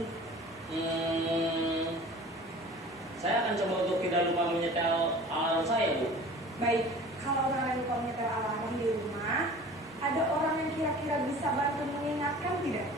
Saya akan coba untuk tidak lupa menyetel alarm saya, Bu. Baik, kalau Naren lupa menyetel alarm di rumah, ada orang yang kira-kira bisa bantu mengingatkan tidak?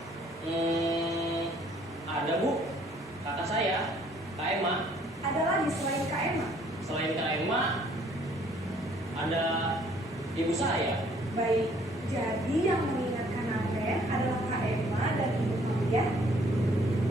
Ada, Bu. Kakak saya, Kak Emma. Ada lagi selain Kak Emma? Selain Kak Emma, ada ibu saya. Baik, jadi yang mengingatkan Naren adalah Kak Emma dan ibu kamu ya?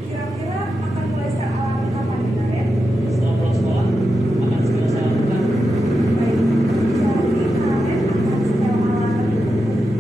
Kira-kira akan mulai set alarm kapan nih, Naren? Setelah pulang sekolah, akan segera saya lakukan. Baik, jadi Naren akan setel alarm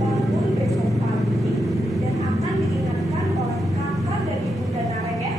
bangun besok pagi dan akan diingatkan oleh kakak dan ibu dan Naren ya?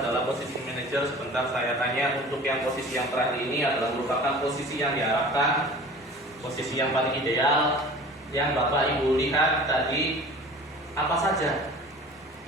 adalah posisi manajer. Sebentar saya tanya, untuk yang posisi yang terakhir ini adalah merupakan posisi yang diharapkan, posisi yang paling ideal. Yang Bapak Ibu lihat tadi, apa saja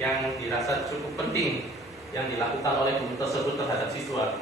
yang dirasa cukup penting yang dilakukan oleh guru tersebut terhadap siswa?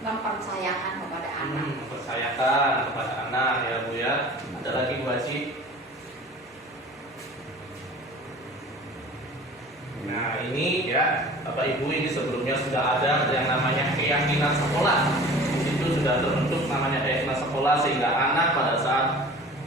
Mempercayakan kepada anak. Mempercayakan kepada anak, ya Bu ya. Ada lagi Bu Haji? Nah ini ya Bapak Ibu, ini sebelumnya sudah ada yang namanya keyakinan sekolah. Di situ sudah terbentuk namanya keyakinan sekolah, sehingga anak pada saat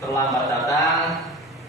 terlambat datang,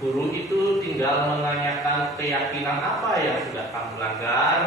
guru itu tinggal menanyakan keyakinan apa yang sudah kamu langgar.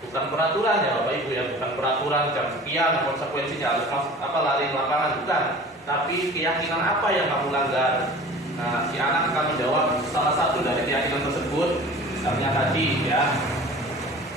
Bukan peraturan ya Bapak Ibu ya, bukan peraturan jam sekian konsekuensinya harus lari lapangan, bukan. Tapi keyakinan apa yang kamu langgar. Nah si anak akan menjawab salah satu dari keyakinan tersebut. Misalnya tadi ya,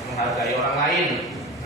menghargai orang lain.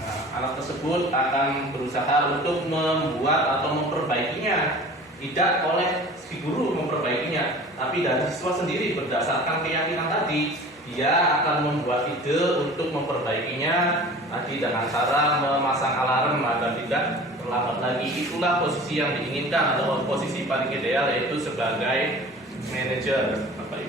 Nah, anak tersebut akan berusaha untuk membuat atau memperbaikinya, tidak oleh si guru memperbaikinya, tapi dari siswa sendiri berdasarkan keyakinan tadi. Dia akan membuat ide untuk memperbaikinya tadi dengan cara memasang alarm agar tidak terlambat lagi. Itulah posisi yang diinginkan atau posisi paling ideal, yaitu sebagai manajer Bapak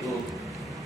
Ibu.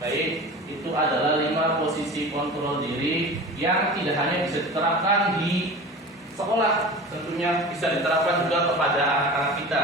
Baik, itu adalah 5 posisi kontrol diri yang tidak hanya bisa diterapkan di sekolah, tentunya bisa diterapkan juga kepada anak-anak kita.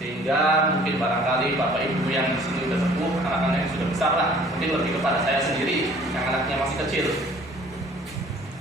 Sehingga mungkin barangkali Bapak Ibu yang di sini sudah sepuh, anak-anak yang sudah besar lah, mungkin lebih kepada saya sendiri yang anaknya masih kecil.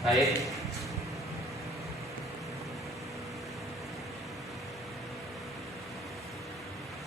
Baik.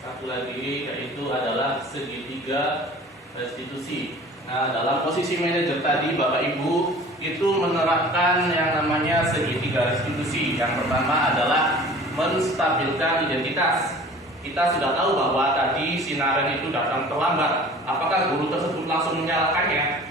Satu lagi yaitu adalah segitiga restitusi. Nah, dalam posisi manajer tadi Bapak Ibu itu menerapkan yang namanya segitiga restitusi. Yang pertama adalah menstabilkan identitas. Kita sudah tahu bahwa tadi si Naren itu datang terlambat. Apakah guru tersebut langsung menyalahkannya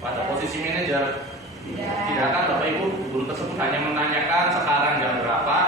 pada posisi manajer? Tidak kan Bapak Ibu, guru tersebut hanya menanyakan sekarang jam berapa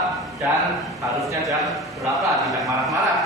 dan harusnya jam berapa, tidak marah-marah.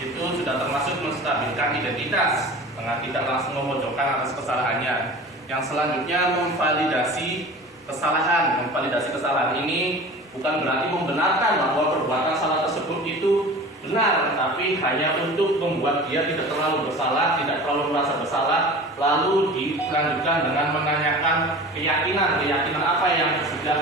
Itu sudah termasuk menstabilkan identitas dengan tidak langsung memojokkan atas kesalahannya. Yang selanjutnya memvalidasi kesalahan. Memvalidasi kesalahan ini bukan berarti membenarkan bahwa perbuatan salah tersebut itu benar, tapi hanya untuk membuat dia tidak terlalu bersalah, tidak terlalu merasa bersalah, lalu dilanjutkan dengan menanyakan keyakinan apa yang sudah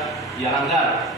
dia langgar.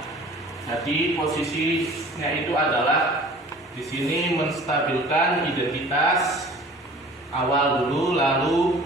Jadi posisinya itu adalah di sini menstabilkan identitas awal dulu, lalu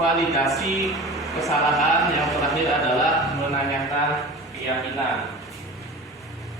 validasi kesalahan, yang terakhir adalah menanyakan keyakinan.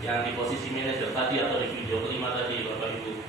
Yang di posisi manajer tadi atau di video kelima tadi Bapak Ibu.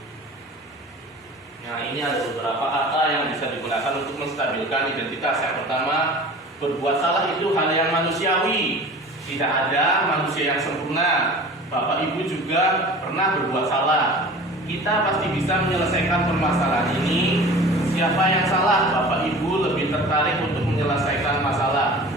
Nah ini ada beberapa kata yang bisa digunakan untuk menstabilkan identitas. Yang pertama, berbuat salah itu hal yang manusiawi. Tidak ada manusia yang sempurna. Bapak Ibu juga pernah berbuat salah. Kita pasti bisa menyelesaikan permasalahan ini. Siapa yang salah? Bapak Ibu lebih tertarik untuk menyelesaikan masalah.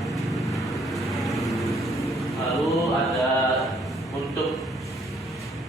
Lalu ada untuk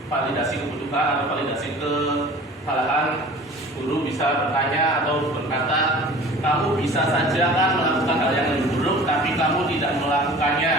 validasi kebutuhan atau validasi kesalahan, guru bisa bertanya atau berkata, kamu bisa saja kan melakukan hal yang lebih buruk, tapi kamu tidak melakukannya.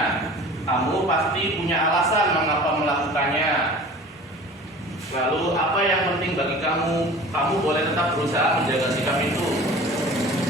Kamu pasti punya alasan mengapa melakukannya. Lalu apa yang penting bagi kamu? Kamu boleh tetap berusaha menjaga sikap itu,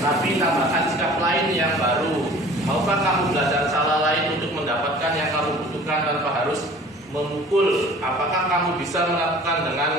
tapi tambahkan sikap lain yang baru. Maukah kamu belajar cara lain untuk mendapatkan yang kamu butuhkan tanpa harus memukul? Apakah kamu bisa melakukan dengan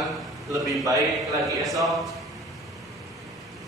lebih baik lagi esok?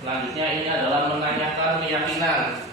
Selanjutnya ini adalah menanyakan keyakinan.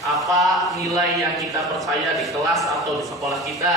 Apa nilai yang kita percaya di kelas atau di sekolah kita?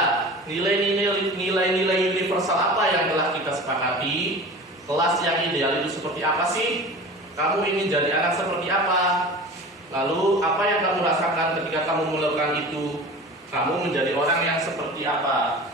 Nilai-nilai universal apa yang telah kita sepakati? Kelas yang ideal itu seperti apa sih? Kamu ingin jadi anak seperti apa? Lalu apa yang kamu rasakan ketika kamu melakukan itu? Kamu menjadi orang yang seperti apa?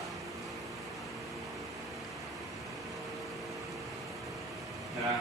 Nah,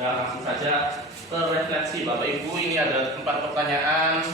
langsung saja terrefleksi Bapak Ibu. Ini ada 4 pertanyaan.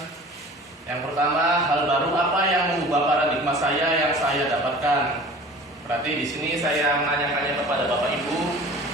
Yang pertama, hal baru apa yang mengubah paradigma saya yang saya dapatkan? Berarti di sini saya menanyakannya kepada Bapak Ibu,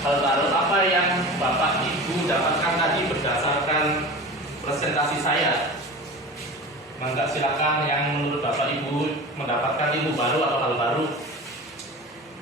hal baru apa yang Bapak Ibu dapatkan tadi berdasarkan presentasi saya? Mangga silakan yang menurut Bapak Ibu mendapatkan ilmu baru atau hal baru.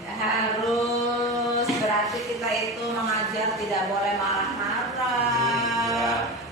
Ya, harus berarti kita itu mengajar tidak boleh marah-marah.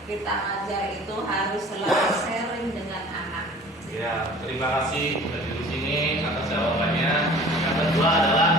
Kita ngajar itu harus selalu sharing dengan anak. Ya, terima kasih sudah di sini atas jawabannya. Yang kedua adalah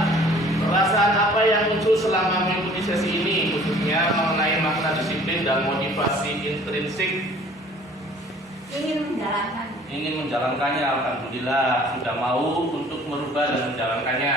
perasaan apa yang muncul selama mengikuti sesi ini, khususnya mengenai makna disiplin dan motivasi intrinsik. Ingin menjalankannya, alhamdulillah sudah mau untuk merubah dan menjalankannya.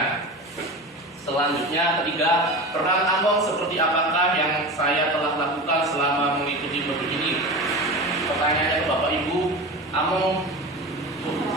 Selanjutnya, ketiga, peran Among seperti apakah yang saya telah lakukan selama mengikuti modul ini? Pertanyaannya ke Bapak Ibu, Among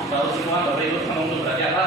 baru semua Bapak Ibu Among itu berarti apa?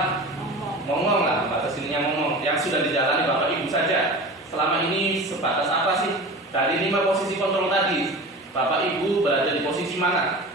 Ngomong lah, batas ininya ngomong. Yang sudah dijalani Bapak Ibu saja. Selama ini sebatas apa sih? Dari 5 posisi kontrol tadi, Bapak Ibu berada di posisi mana?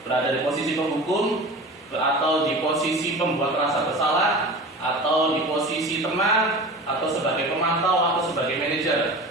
Berada di posisi penghukum, atau di posisi pembuat rasa bersalah, atau di posisi teman, atau sebagai pemantau, atau sebagai manajer?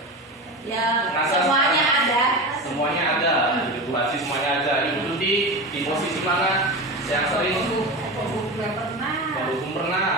Ya, Rasa- semuanya ada. Semuanya ada, Ibu Haji semuanya ada. Ibu Tuti di posisi mana? Yang sering Penghukumnya pernah. menghukum pernah,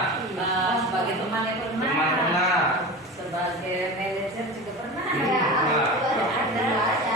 Sebagai teman yang pernah. teman pernah, Sebagai manajer juga pernah. pernah. Ada.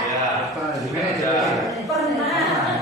Ya, ada. Pernah.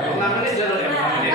Pernah manajer loh ya, pernah manajer.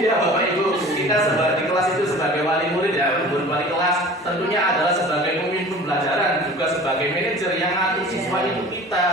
Iya Bapak Ibu, kita di kelas itu sebagai wali murid ya, guru wali kelas tentunya adalah sebagai pemimpin pembelajaran, juga sebagai manajer yang ngatur siswa itu kita,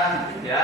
ya.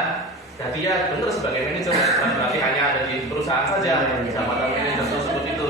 Jadi ya benar sebagai manajer, bukan berarti hanya ada di perusahaan saja, jabatan manajer tersebut itu.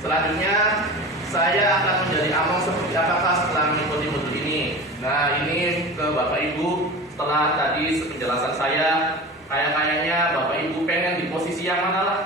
Selanjutnya saya akan menjadi Among seperti apakah setelah mengikuti modul ini. Nah ini ke Bapak Ibu, setelah tadi penjelasan saya, kayaknya Bapak Ibu pengen di posisi yang mana lah?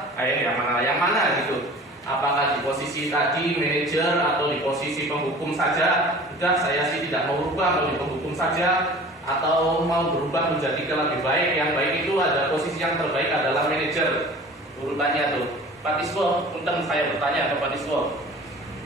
Yang mana gitu? Apakah di posisi tadi manajer atau di posisi penghukum saja? Udah, saya sih tidak mau berubah, mau di penghukum saja atau mau berubah menjadi ke lebih baik. Yang baik itu ada posisi yang terbaik adalah manajer. Urutannya tuh. Pak Tiswo, punten saya bertanya ke Pak Tiswo,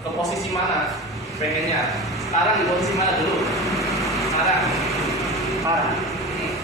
ke posisi mana pengennya? Sekarang di posisi mana dulu? Sekarang.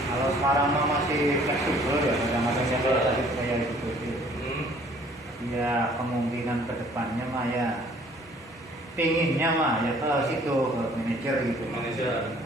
Kalau sekarang mah masih fleksibel ya, kadang-kadang tadi saya ikuti. Ya kemungkinan kedepannya mah ya, pinginnya mah ya ke situ, ke manajer gitu. Manajer.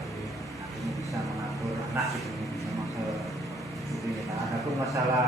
Ini bisa mengatur anak gitu, memang gitu ya. Nah, ada pun masalah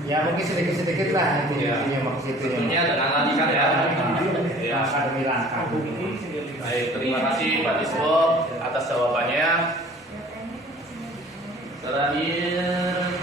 ya mungkin sedikit-sedikit lah itu Ya. intinya mau ke situ Tentunya ya. dengan latihan ya. Ya. Akademi langkah. Baik, terima kasih Pak Tiswo atas jawabannya. Terakhir,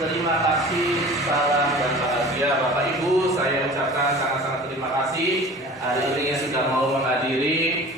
terima kasih, salam dan bahagia Bapak Ibu. Saya ucapkan sangat-sangat terima kasih hari ini sudah mau menghadiri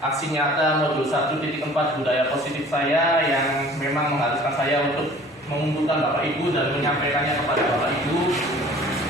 aksi nyata modul 1.4 budaya positif saya yang memang mengharuskan saya untuk mengumpulkan Bapak Ibu dan menyampaikannya kepada Bapak Ibu.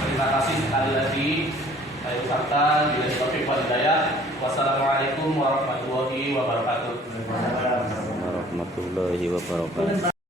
Terima kasih sekali lagi. Saya ucapkan bila taufiq wal hidayah. Wassalamualaikum warahmatullahi wabarakatuh. warahmatullahi wabarakatuh.